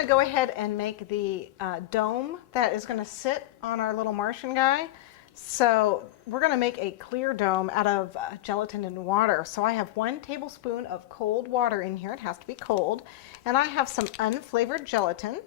going to go ahead and make the dome that is going to sit on our little Martian guy. So we're going to make a clear dome out of gelatin and water. So I have 1 tablespoon of cold water in here. It has to be cold. And I have some unflavored gelatin,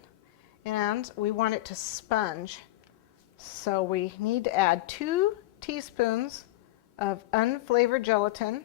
and we want it to sponge. So we need to add 2 teaspoons of unflavored gelatin.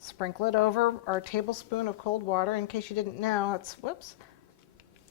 Sprinkle it over our tablespoon of cold water. In case you didn't know, it's, whoops,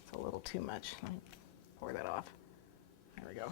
it's a little too much. Let me pour that off. There we go.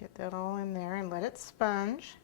Get that all in there and let it sponge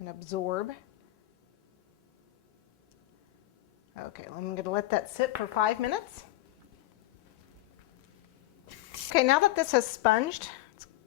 and absorb. Okay, I'm going to let that sit for 5 minutes. Okay, now that this has sponged,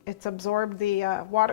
it's absorbed the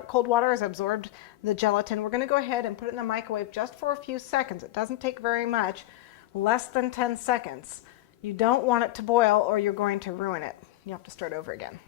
cold water has absorbed the gelatin. We're going to go ahead and put it in the microwave just for a few seconds. It doesn't take very much, less than 10 seconds. You don't want it to boil or you're going to ruin it. You have to start over again.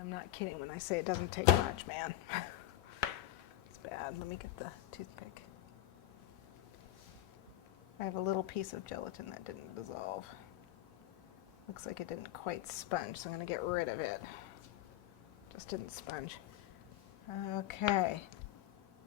I'm not kidding when I say it doesn't take much, man. It's bad. Let me get the toothpick. I have a little piece of gelatin that didn't dissolve. Looks like it didn't quite sponge, so I'm going to get rid of it. Just didn't sponge. Okay.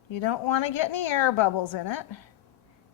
You don't want to get any air bubbles in it.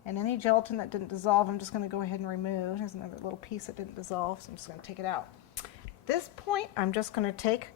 And any gelatin that didn't dissolve, I'm just going to go ahead and remove. There's another little piece that didn't dissolve, so I'm just going to take it out. At this point, I'm just going to take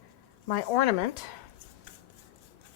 my ornament,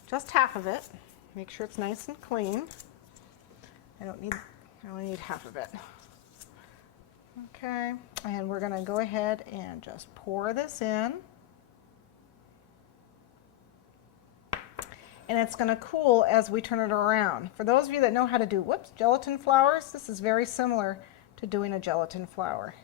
just half of it. Make sure it's nice and clean. I only need half of it. Okay, and we're going to go ahead and just pour this in. And it's going to cool as we turn it around. For those of you that know how to do, gelatin flowers, this is very similar to doing a gelatin flower,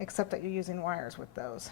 except that you're using wires with those.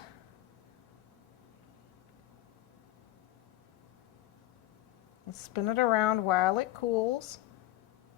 And spin it around while it cools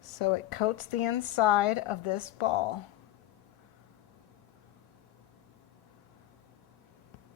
so it coats the inside of this ball.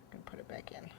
I can put it back in.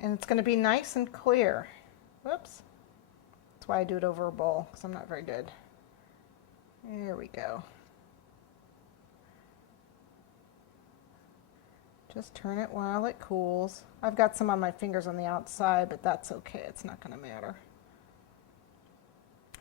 And it's going to be nice and clear. Whoops. That's why I do it over a bowl, because I'm not very good. There we go. Just turn it while it cools. I've got some on my fingers on the outside, but that's okay. It's not going to matter.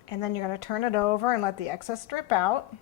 And then you're going to turn it over and let the excess drip out.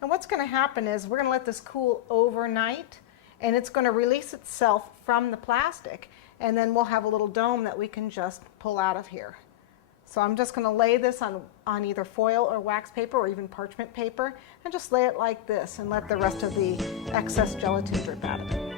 And what's going to happen is we're going to let this cool overnight, and it's going to release itself from the plastic. And then we'll have a little dome that we can just pull out of here. So I'm just going to lay this on either foil or wax paper or even parchment paper, and just lay it like this and let the rest of the excess gelatin drip out of it.